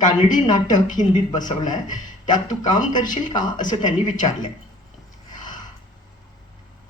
कानडी नाटक हिंदीत बसवलंय, त्यात तू काम करशील का असं त्यांनी विचारलंय.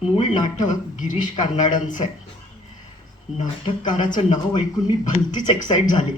मूळ नाटक गिरीश कार्नाडांचं आहे. नाटककाराचं नाव ऐकून मी भलतीच एक्साइट झाले.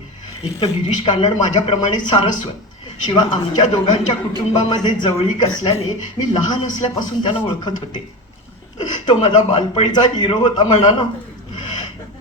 एक तर गिरीश कार्नाड माझ्याप्रमाणे सारस्वत, शिवाय आमच्या दोघांच्या कुटुंबामध्ये जवळीक असल्याने मी लहान असल्यापासून त्याला ओळखत होते. तो माझा बालपणीचा हिरो होता म्हणा ना.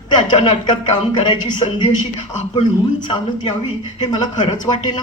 त्याच्या नाटकात काम करायची संधी अशी आपणहून चालत यावी हे मला खरंच वाटेना.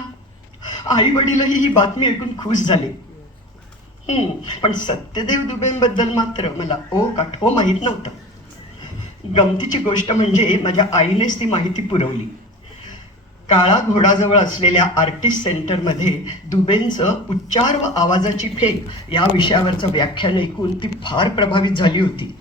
आई वडीलही ही बातमी ऐकून खुश झाले. पण सत्यदेव दुबेंबद्दल मात्र मला ओ का ठो माहीत नव्हतं. गमतीची गोष्ट म्हणजे माझ्या आईनेच ती माहिती पुरवली. काळा घोडाजवळ असलेल्या आर्टिस्ट सेंटरमध्ये दुबेंचं उच्चार व आवाजाची फेक या विषयावरचं व्याख्यान ऐकून ती फार प्रभावित झाली होती.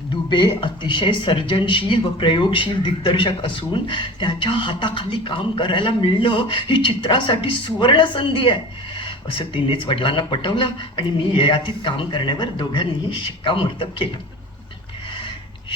दुबे अतिशय सर्जनशील व प्रयोगशील दिग्दर्शक असून त्याच्या हाताखाली काम करायला मिळणं ही चित्रासाठी सुवर्ण संधी आहे असं तिनेच वडिलांना पटवलं आणि मी ययातीत काम करण्यावर दोघांनीही शिक्कामोर्तब केलं.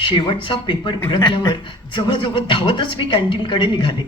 शेवटचा पेपर उरकल्यावर जवळजवळ धावतच मी कॅन्टीनकडे निघाले.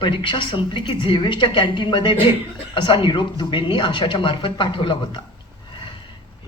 परीक्षा संपली की झेवेसच्या कॅन्टीनमध्ये भेट असा निरोप दुबेंनी आशाच्या मार्फत पाठवला होता.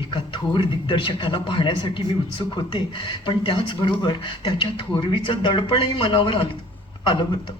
एका थोर दिग्दर्शकाला पाहण्यासाठी मी उत्सुक होते, पण त्याचबरोबर त्याच्या थोरवीचं दडपणही मनावर आलं होतं.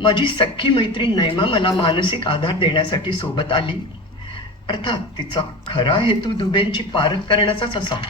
माझी सख्खी मैत्रीण नैमा मला मानसिक आधार देण्यासाठी सोबत आली. अर्थात तिचा खरा हेतू दुबेंची पारख करण्याचाच असा.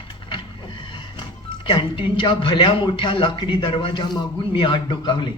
कॅन्टीनच्या भल्या मोठ्या लाकडी दरवाजा मागून मी आत डोकावले.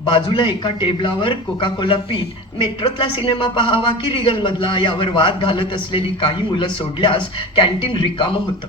बाजूला एका टेबलावर कोका कोला पीत मेट्रोतला सिनेमा पाहावा की रिगलमधला यावर वाद घालत असलेली काही मुलं सोडल्यास कॅन्टीन रिकामं होतं.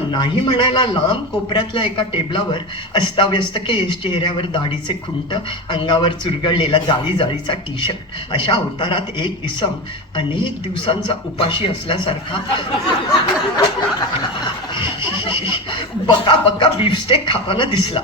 नाही म्हणायला लांब कोपऱ्यातल्या एका टेबलावर अस्ताव्यस्त केस, चेहऱ्यावर दाढीचे खुंट, अंगावर चुरगळलेला जाळी जाळीचा टी शर्ट अशा अवतारात एक इसम अनेक दिवसांचा उपाशी असल्यासारखा बका बका बीफस्टेक खाताना दिसला.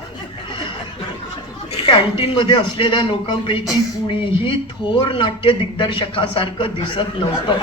कॅन्टीनमध्ये असलेल्या लोकांपैकी कुणीही थोर नाट्य दिग्दर्शकासारखं दिसत नव्हतं.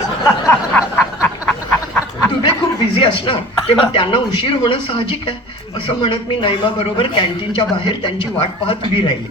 दुबे खूप बिझी असणार तेव्हा त्यांना उशीर होणं साहजिक आहे असं म्हणत मी नैमा बरोबर कॅन्टीनच्या बाहेर त्यांची वाट पाहत उभी राहिली.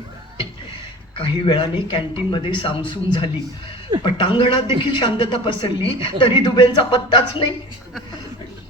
काही वेळाने कॅन्टीनमध्ये सामसूम झाली. पटांगणात देखील शांतता पसरली तरी दुबेंचा पत्ताच नाही.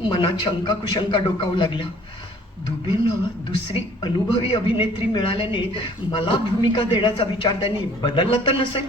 मनात शंका कुशंका डोकावू लागल्या. दुबेंना दुसरी अनुभवी अभिनेत्री मिळाल्याने मला भूमिका देण्याचा विचार त्यांनी बदलला तर नसेल.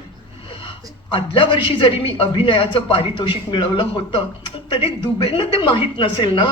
आदल्या वर्षी जरी मी अभिनयाचं पारितोषिक मिळवलं होतं तरी दुबेंना ते माहीत नसेल ना.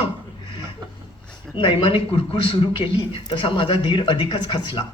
नैमाने कुरकुर सुरू केली तसा माझा धीर अधिकच खचला.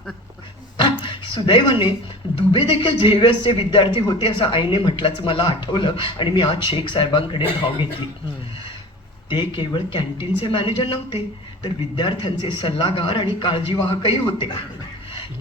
सुदैवाने दुबे देखील झेवियर्सचे विद्यार्थी होते असं आईने म्हटल्याचं मला आठवलं आणि मी आज शेख साहेबांकडे धाव घेतली. ते केवळ कॅन्टीनचे मॅनेजर नव्हते तर विद्यार्थ्यांचे सल्लागार आणि काळजीवाहकही होते.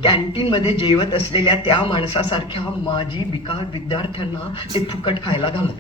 कॅन्टीनमध्ये जेवत असलेल्या त्या माणसासारख्या माजी बिकार विद्यार्थ्यांना ते फुकट खायला घालत.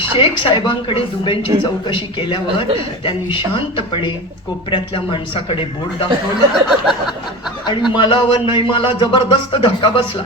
शेख साहेबांकडे दुबेंची चौकशी केल्यावर त्यांनी शांतपणे कोपऱ्यातल्या माणसाकडे बोट दाखवलं आणि मला व नैमाला जबरदस्त धक्का बसला.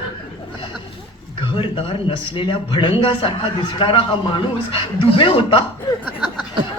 घरदार नसलेल्या भडंगासारखा दिसणारा हा माणूस दुबे होता.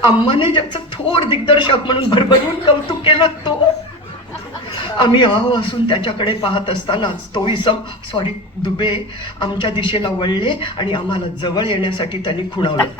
अम्माने ज्याचं थोर दिग्दर्शक म्हणून भरभरून कौतुक केलं तो. आम्ही असून त्याच्याकडे पाहत असतानाच तो दुबे आमच्या दिशेला वळले आणि आम्हाला जवळ येण्यासाठी त्यांनी खुणावलं.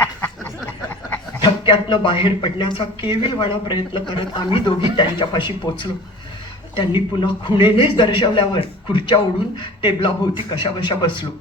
धक्क्यातनं बाहेर पडण्याचा केविलवाणा प्रयत्न करत आम्ही दोघी त्यांच्यापाशी पोचलो. त्यांनी पुन्हा खुणेनेच दर्शवल्यावर खुर्च्या ओढून टेबलाभोवती कशाबशा बसलो.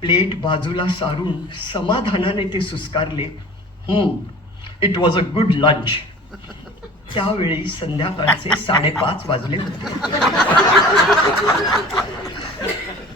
प्लेट बाजूला सारून समाधानाने ते सुस्कारले. It was a good lunch. त्यावेळी संध्याकाळचे 5:30 वाजले होते.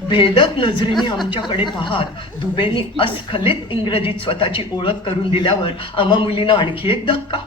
भेदक नजरेने आमच्याकडे पाहत दुबेंनी अस्खलित इंग्रजीत स्वतःची ओळख करून दिल्यावर आम्हा मुलींना आणखी एक धक्का.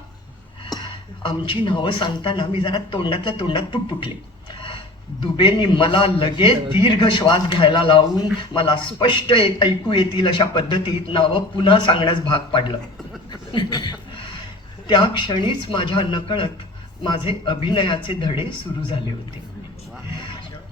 आमची नावं सांगताना मी जरा तोंडातल्या तोंडात पुटपुटले. दुबेंनी मला लगेच दीर्घ श्वास घ्यायला लावून मला स्पष्ट ऐकू येतील अशा पद्धतीत नावं पुन्हा सांगण्यास भाग पाडलं. त्या क्षणीच माझ्या नकळत माझे अभिनयाचे धडे सुरू झाले होते.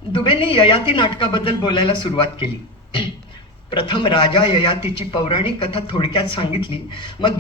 दुबेंनी ययाती नाटकाबद्दल बोलायला सुरुवात केली. प्रथम राजा ययातीची पौराणिक कथा थोडक्यात सांगितली. मग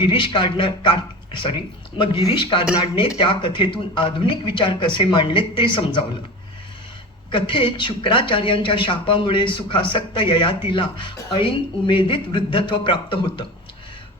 गिरीश कार्नाडने त्या कथेतून आधुनिक विचार कसे मांडले ते समजावलं. कथेत शुक्राचार्यांच्या शापामुळे सुखासक्त ययातीला ऐन उमेदीत वृद्धत्व प्राप्त होतं.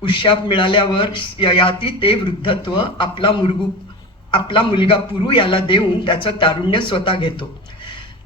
उशाप मिळाल्यावर ययाती ते वृद्धत्व आपला मुलगा पुरू याला देऊन त्याचं तारुण्य स्वतः घेतो.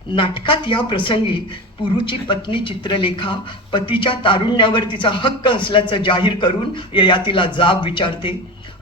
नाटकात या प्रसंगी पुरूची पत्नी चित्रलेखा पतीच्या तारुण्यावर तिचा हक्क असल्याचं जाहीर करून ययातीला जाब विचारते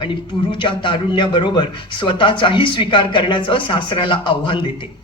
आणि पुरूच्या तारुण्याबरोबर स्वतःचाही स्वीकार करण्याचं सासऱ्याला आव्हान देते.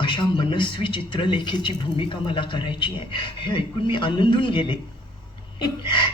अशा मनस्वी चित्रलेखेची भूमिका मला करायची आहे हे ऐकून मी आनंदून गेले.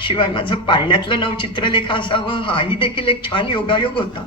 शिवाय माझं पाळण्यातलं नाव चित्रलेखा असावं हाही देखील एक छान योगायोग होता.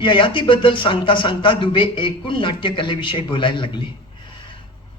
ययातीबद्दल सांगता सांगता दुबे एकूण नाट्यकलेविषयी बोलायला लागले.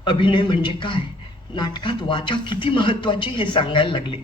अभिनय म्हणजे काय, नाटकात वाचा किती महत्वाची हे सांगायला लागले.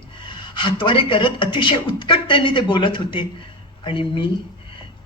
हातवारे करत अतिशय उत्कटतेने ते बोलत होते आणि मी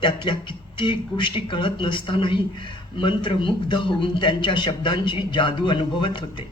त्यातल्या कित्येक गोष्टी कळत नसतानाही मंत्रमुग्ध होऊन त्यांच्या शब्दांची जादू अनुभवत होते.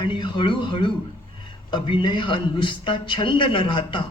आणि हळूहळू अभिनय हा नुसता छंद न राहता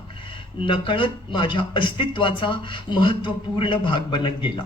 नकळत माझ्या अस्तित्वाचा महत्त्वपूर्ण भाग बनत गेला.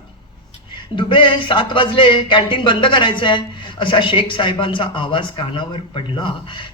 दुबे 7 वाजले, कॅन्टीन बंद करायचं आहे असा शेख साहेबांचा आवाज कानावर पडला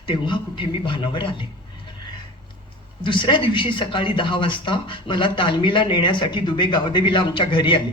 तेव्हा कुठे मी भानावर आले. दुसऱ्या दिवशी सकाळी 10 वाजता मला तालमीला नेण्यासाठी दुबे गावदेवीला आमच्या घरी आले.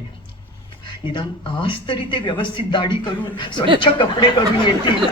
निदान आज तरी ते व्यवस्थित दाढी करून स्वच्छ कपडे करून येतील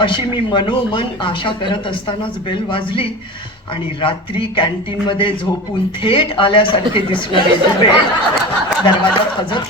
अशी मी मनोमन आशा करत असतानाच बेल वाजली आणि रात्री कॅन्टीनमध्ये झोपून थेट आल्यासारखे दिसणारे दुबे दरवाजात हजर.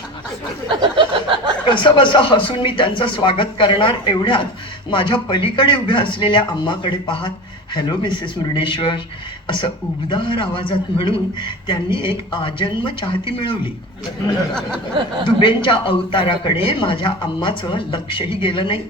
कसं बसं हसून मी त्यांचं स्वागत करणार एवढ्यात माझ्या पलीकडे उभ्या असलेल्या अम्माकडे पाहत हॅलो मिसेस मुर्डेश्वर असं उबदार आवाजात म्हणून त्यांनी एक आजन्म चाहती मिळवली. दुबेंच्या अवताराकडे माझ्या अम्माचं लक्षही गेलं नाही.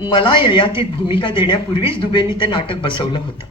मला ययातीत भूमिका देण्यापूर्वीच दुबेंनी ते नाटक बसवलं होतं.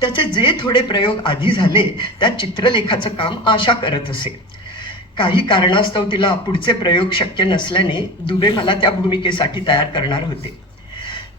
त्याचे जे थोडे प्रयोग आधी झाले त्यात चित्रलेखाचं काम आशा करत असे. काही कारणास्तव तिला पुढचे प्रयोग शक्य नसल्याने दुबे मला त्या भूमिकेसाठी तयार करणार होते.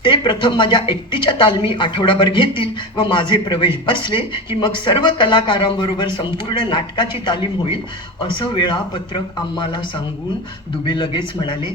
ते प्रथम माझ्या एकटीच्या तालमी आठवडाभर घेतील व माझे प्रवेश बसले की मग सर्व कलाकारांबरोबर संपूर्ण नाटकाची तालीम होईल असं वेळापत्रक आम्हाला सांगून दुबे लगेच म्हणाले,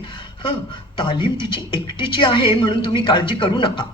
तालीम तिची एकटीची आहे म्हणून तुम्ही काळजी करू नका.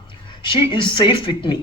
शी इज सेफ विथ मी.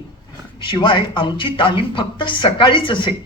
शिवाय आमची तालीम फक्त सकाळीच असेल.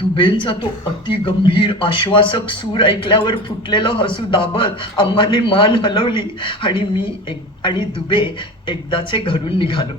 दुबेंचा तो अतिगंभीर आश्वासक सूर ऐकल्यावर फुटलेलं हसू दाबत अम्माने मान हलवली आणि मी आणि दुबे एकदाचे घरून निघालो.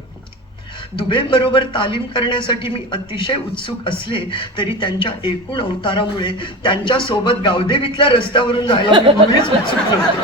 दुबेबरोबर तालीम करण्यासाठी मी अतिशय उत्सुक असले तरी त्यांच्या एकूण अवतारामुळे त्यांच्यासोबत गावदेवीतल्या रस्त्यावरून जायला मी मुळीच उत्सुक नव्हते.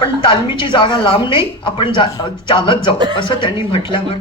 पण तालमीची जागा लांब नाही, आपण चालत जाऊ असं त्यांनी म्हटल्यावर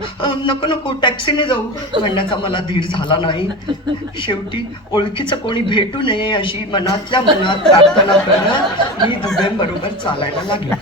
नको नको टॅक्सीने जाऊ म्हणण्याचा मला धीर झाला नाही. शेवटी ओळखीचं कोणी भेटू नये अशी मनातल्या मनात प्रार्थना करत मी दुबेंबरोबर चालायला लागले.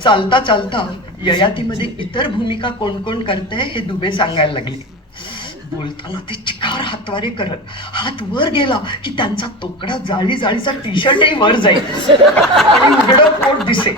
चालता चालता ययातीमध्ये इतर भूमिका कोण कोण करते हे दुबे सांगायला लागले. बोलताना ते चिकार हातवारे करत हात वर गेला की त्यांचा तोकडा जाळीचा टी शर्टही वर जाईल आणि उघडं पोट दिसे.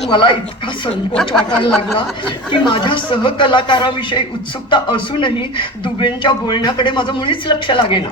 मला इतका संकोच वाटायला लागला की माझ्या सहकलाकाराविषयी उत्सुकता असूनही दुबेंच्या बोलण्याकडे माझं मुळीच लक्ष लागेना.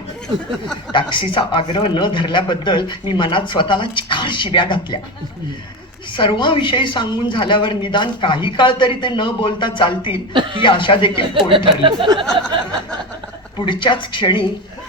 टॅक्सीचा आग्रह न धरल्याबद्दल मी मनात स्वतःला चिकार शिव्या घातल्या. सर्वांविषयी सांगून झाल्यावर निदान काही काळ तरी ते न बोलता चालतील ही आशा देखील पोळ ठरली. पुढच्याच क्षणी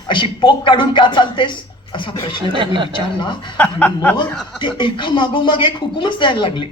अशी पोक काढून का चालतेस असा प्रश्न त्यांनी विचारला आणि मग ते एका मागोमाग एक हुकूमच द्यायला लागले.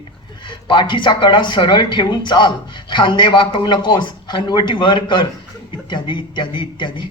पाठीचा कडा सरळ ठेवून चाल, खांदे वाकवू नकोस, हनवटी वर कर, इत्यादी इत्यादी इत्यादी.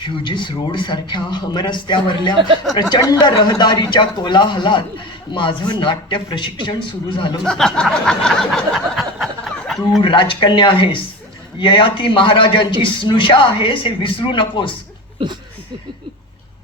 ह्युजिस रोड सारख्या हमरस्त्यावरल्या प्रचंड रहदारीच्या कोलाहलात माझं नाट्य प्रशिक्षण सुरू झालं होतं. तू राजकन्या आहेस, ययाती महाराजांची स्नुषा आहेस हे विसरू नकोस.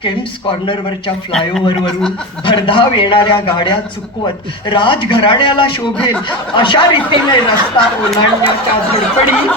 केम्स कॉर्नरवरच्या फ्लायओव्हरवरून भरधाव येणाऱ्या गाड्या चुकवत राजघराण्याला शोभेल अशा रीतीने रस्ता ओलांडण्याच्या धडपडी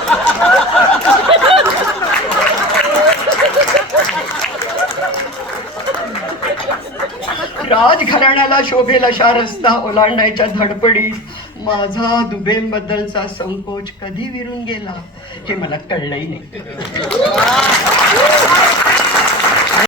राजघराण्याला शोभेल अशा रस्ता ओलांडायच्या धडपडीत माझा दुबेंबद्दलचा संकोच कधी विरून गेला हे मला कळलंही नाही.